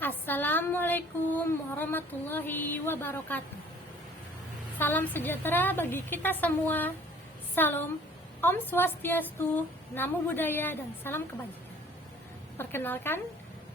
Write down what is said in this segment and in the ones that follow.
Assalamualaikum warahmatullahi wabarakatuh. Salam sejahtera bagi kita semua. Salam, Om Swastiastu, Namo Buddhaya, dan salam kebajikan. Perkenalkan,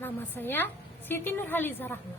nama saya Siti Nurhaliza Rahma.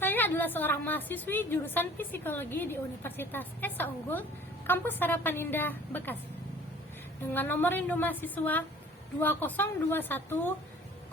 Saya adalah seorang mahasiswi jurusan Psikologi di Universitas Esa Unggul, Kampus Harapan Indah, Bekasi. Dengan nomor induk mahasiswa 2021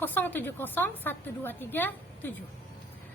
070 1237.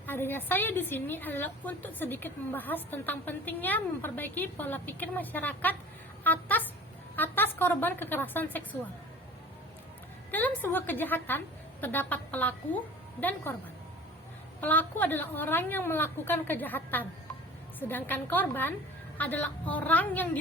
Adanya saya di sini adalah untuk sedikit membahas tentang pentingnya memperbaiki pola pikir masyarakat atas korban kekerasan seksual. Dalam sebuah kejahatan terdapat pelaku dan korban. Pelaku adalah orang yang melakukan kejahatan, sedangkan korban adalah orang yang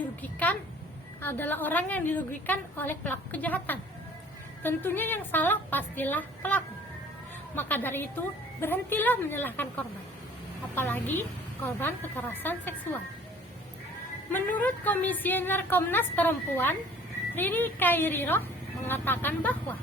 dirugikan oleh pelaku kejahatan. Tentunya yang salah pastilah pelaku. Maka dari itu, berhentilah menyalahkan korban, apalagi korban kekerasan seksual. Menurut Komisioner Komnas Perempuan, Riri Kairiro mengatakan bahwa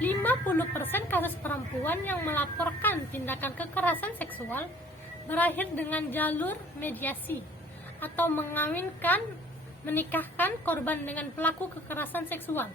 50% kasus perempuan yang melaporkan tindakan kekerasan seksual berakhir dengan jalur mediasi atau menikahkan korban dengan pelaku kekerasan seksual.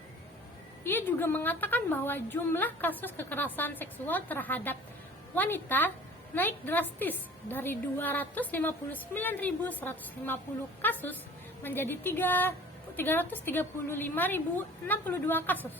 Ia juga mengatakan bahwa jumlah kasus kekerasan seksual terhadap wanita naik drastis dari 259.150 kasus menjadi 335.062 kasus.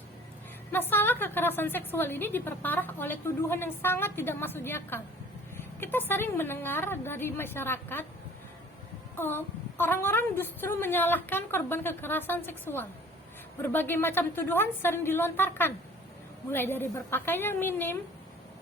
Masalah kekerasan seksual ini diperparah oleh tuduhan yang sangat tidak masuk di akal. Kita sering mendengar dari masyarakat, orang-orang justru menyalahkan korban kekerasan seksual. Berbagai macam tuduhan sering dilontarkan, mulai dari berpakaian yang minim,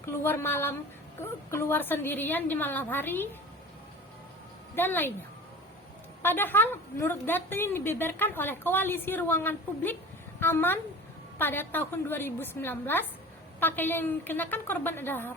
keluar sendirian di malam hari, dan lainnya. Padahal, menurut data yang dibeberkan oleh Koalisi Ruangan Publik Aman pada tahun 2019, pakaian yang dikenakan korban adalah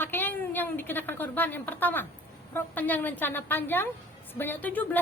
pakaian yang dikenakan korban yang pertama, rok panjang dan celana panjang sebanyak 17%,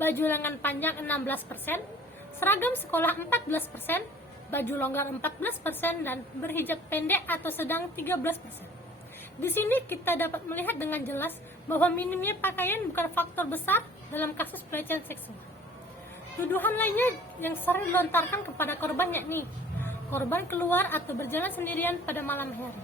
baju lengan panjang 16%, seragam sekolah 14%, baju longgar 14%, dan berhijab pendek atau sedang 13%. Di sini kita dapat melihat dengan jelas bahwa minimnya pakaian bukan faktor besar dalam kasus pelecehan seksual. Tuduhan lainnya yang sering dilontarkan kepada korban yakni korban keluar atau berjalan sendirian pada malam hari.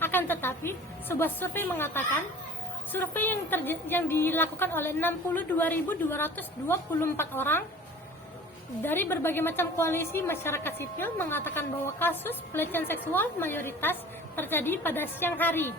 Akan tetapi, sebuah survei mengatakan yang dilakukan oleh 62.224 orang dari berbagai macam koalisi masyarakat sipil mengatakan bahwa kasus pelecehan seksual mayoritas terjadi pada siang hari,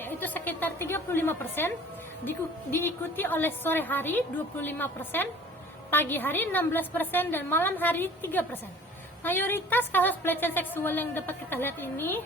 yaitu sekitar 35%, diikuti oleh sore hari 25%, pagi hari 16%, dan malam hari 3%. Mayoritas kasus pelecehan seksual yang dapat kita lihat ini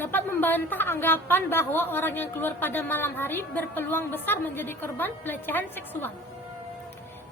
dapat membantah anggapan bahwa orang yang keluar pada malam hari berpeluang besar menjadi korban pelecehan seksual.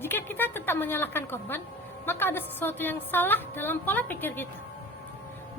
Jika kita tetap menyalahkan korban, maka ada sesuatu yang salah dalam pola pikir kita.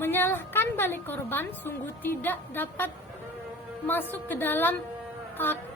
Menyalahkan balik korban sungguh tidak dapat masuk ke dalam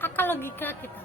akal logika kita.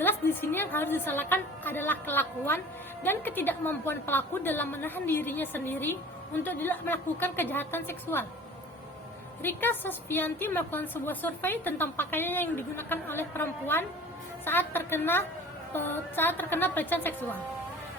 Jelas di sini yang harus disalahkan adalah kelakuan dan ketidakmampuan pelaku dalam menahan dirinya sendiri untuk tidak melakukan kejahatan seksual. Rika Sosvianti melakukan sebuah survei tentang pakaian yang digunakan oleh perempuan saat terkena pelecehan seksual.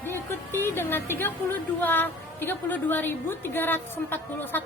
Diikuti dengan 32.341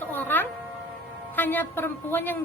orang. Hanya perempuan yang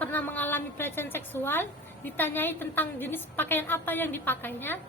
pernah mengalami pelecehan seksual ditanyai tentang jenis pakaian apa yang dipakainya.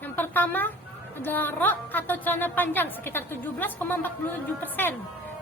Yang pertama adalah rok atau celana panjang sekitar 17,47%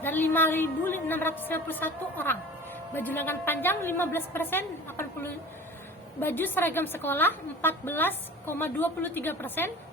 dan 5.651 orang. Baju lengan panjang 15%, 80. Baju seragam sekolah 14,23%.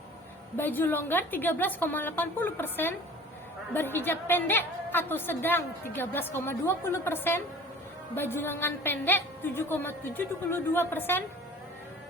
Baju longgar 13,80%, berhijab pendek atau sedang 13,20%, baju lengan pendek 7,72%,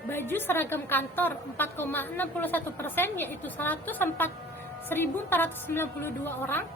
baju seragam kantor 4,61%, yaitu 104.492 orang,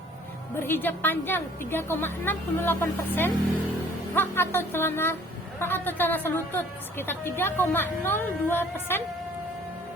berhijab panjang 3,68%, rok atau celana selutut sekitar 3,02%,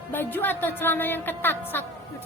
baju atau celana yang ketat 1,89%,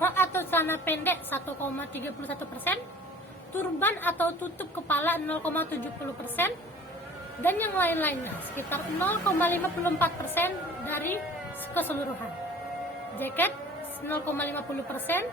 rok atau celana pendek 1,31%, turban tangan atau tutup kepala 0,70%, dan yang lain-lainnya sekitar 0,54% dari keseluruhan. Jaket 0,50%,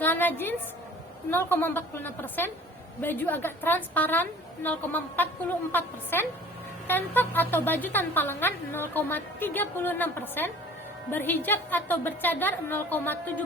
celana jeans 0,46%, baju agak transparan 0,44%, tank top atau baju tanpa lengan 0,36%, berhijab atau bercadar 0,17%,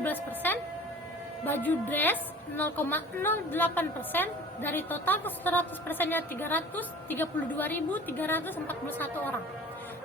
baju dress 0,08%, dari total 100%-nya 332.341 orang.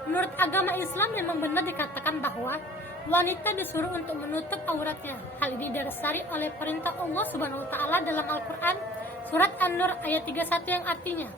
Menurut agama Islam memang benar dikatakan bahwa wanita disuruh untuk menutup auratnya. Hal ini didasari oleh perintah Allah Subhanahu wa taala dalam Al-Qur'an surat An-Nur ayat 31 yang artinya,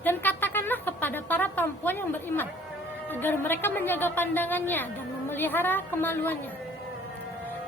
"Dan katakanlah kepada para perempuan yang beriman agar mereka menjaga pandangannya dan memelihara kemaluannya.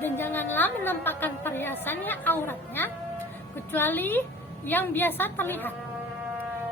Dan janganlah menampakkan perhiasannya auratnya kecuali yang biasa terlihat.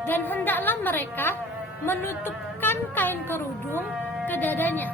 Dan hendaklah mereka menutupkan kain kerudung ke dadanya.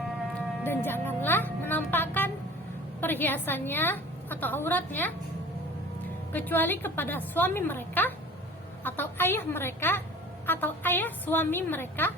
Dan janganlah menampakkan perhiasannya atau auratnya kecuali kepada suami mereka atau ayah mereka atau ayah suami mereka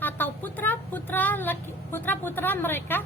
atau putra-putra mereka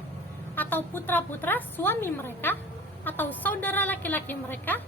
atau putra-putra suami mereka atau saudara laki-laki mereka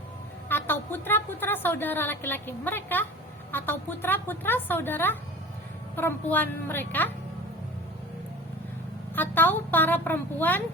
atau putra-putra saudara laki-laki mereka atau putra-putra saudara perempuan mereka atau para perempuan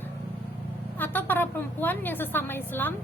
yang sesama Islam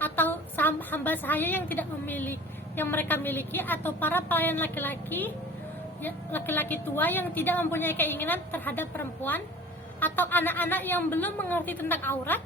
atau hamba sahaya yang tidak memiliki yang mereka miliki atau para pelayan laki-laki tua yang tidak mempunyai keinginan terhadap perempuan atau anak-anak yang belum mengerti tentang aurat,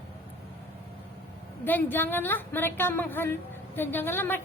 dan janganlah mereka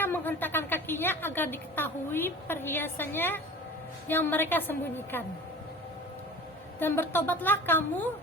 menghentakkan kakinya agar diketahui perhiasannya yang mereka sembunyikan. Dan bertobatlah kamu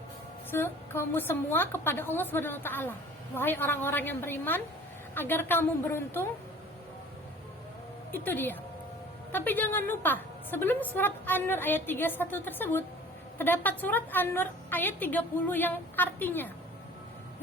semua kepada Allah Subhanahu wa taala, wahai orang-orang yang beriman, agar kamu beruntung." Itu dia. Tapi jangan lupa, sebelum surat An-Nur ayat 31 tersebut, terdapat surat An-Nur ayat 30 yang artinya,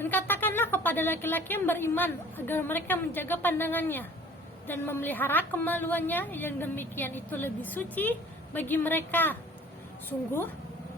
"Dan katakanlah kepada laki-laki yang beriman agar mereka menjaga pandangannya dan memelihara kemaluannya, yang demikian itu lebih suci bagi mereka. Sungguh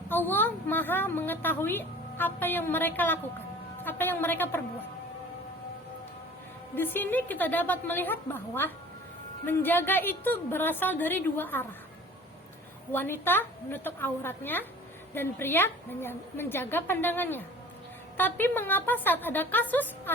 Allah Maha mengetahui apa yang mereka lakukan, apa yang mereka perbuat." Di sini kita dapat melihat bahwa menjaga itu berasal dari dua arah. Wanita menutup auratnya dan pria menjaga pandangannya. Tapi mengapa saat ada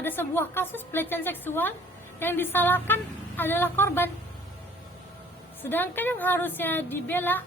sebuah kasus pelecehan seksual, yang disalahkan adalah korban, sedangkan yang harusnya dibela,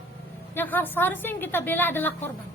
yang kita bela adalah korban?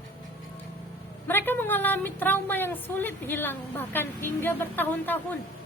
Mereka mengalami trauma yang sulit hilang, bahkan hingga bertahun-tahun.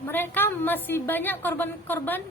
Mereka masih banyak korban-korban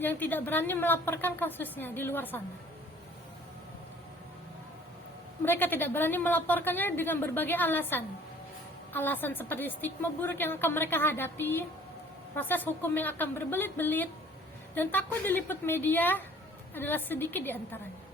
yang tidak berani melaporkan kasusnya di luar sana. Mereka tidak berani melaporkannya dengan berbagai alasan. Alasan seperti stigma buruk yang akan mereka hadapi, proses hukum yang akan berbelit-belit, dan takut diliput media adalah sedikit di antaranya.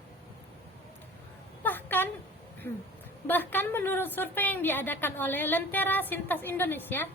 Bahkan menurut survei yang diadakan oleh Lentera Sintas Indonesia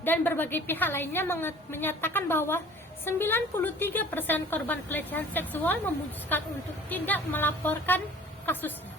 dan berbagai pihak lainnya menyatakan bahwa 93% korban pelecehan seksual memutuskan untuk tidak melaporkan kasusnya.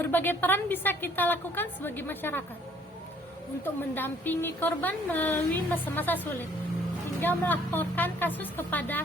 Berbagai peran bisa kita lakukan sebagai masyarakat untuk mendampingi korban melalui masa-masa sulit, hingga melaporkan kasus kepada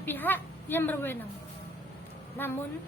pihak yang berwenang. Namun,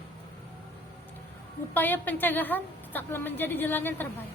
upaya pencegahan tetaplah menjadi jalan yang terbaik.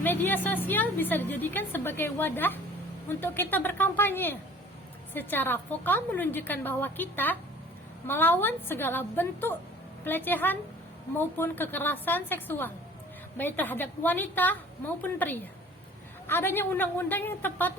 Media sosial bisa dijadikan sebagai wadah untuk kita berkampanye secara vokal, menunjukkan bahwa kita melawan segala bentuk pelecehan maupun kekerasan seksual, baik terhadap wanita maupun pria. Adanya undang-undang yang tepat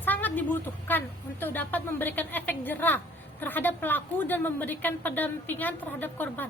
sangat dibutuhkan untuk dapat memberikan efek jerah terhadap pelaku dan memberikan pendampingan terhadap korban.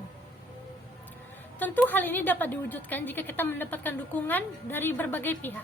Tentu hal ini dapat diwujudkan jika kita mendapatkan dukungan dari berbagai pihak.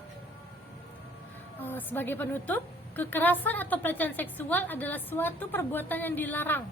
Sebagai penutup, kekerasan atau pelecehan seksual adalah suatu perbuatan yang dilarang,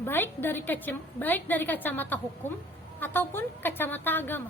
baik dari kacamata hukum ataupun kacamata agama.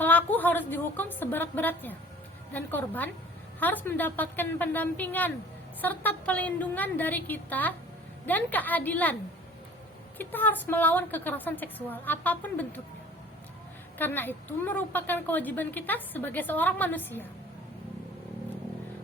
pelaku harus dihukum seberat-beratnya, dan korban harus mendapatkan pendampingan serta pelindungan dari kita dan keadilan. Kita harus melawan kekerasan seksual apapun bentuknya, karena itu merupakan kewajiban kita sebagai seorang manusia.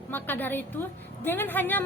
Maka dari itu, jangan hanya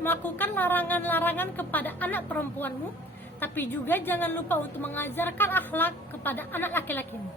melakukan larangan-larangan kepada anak perempuanmu, tapi juga jangan lupa untuk mengajarkan akhlak kepada anak laki-lakimu.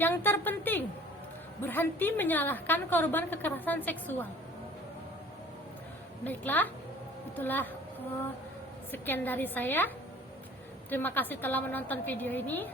Yang terpenting, berhenti menyalahkan korban kekerasan seksual. Baiklah, itulah sekian dari saya. Terima kasih telah menonton video ini.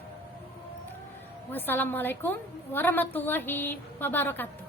Wassalamualaikum warahmatullahi wabarakatuh.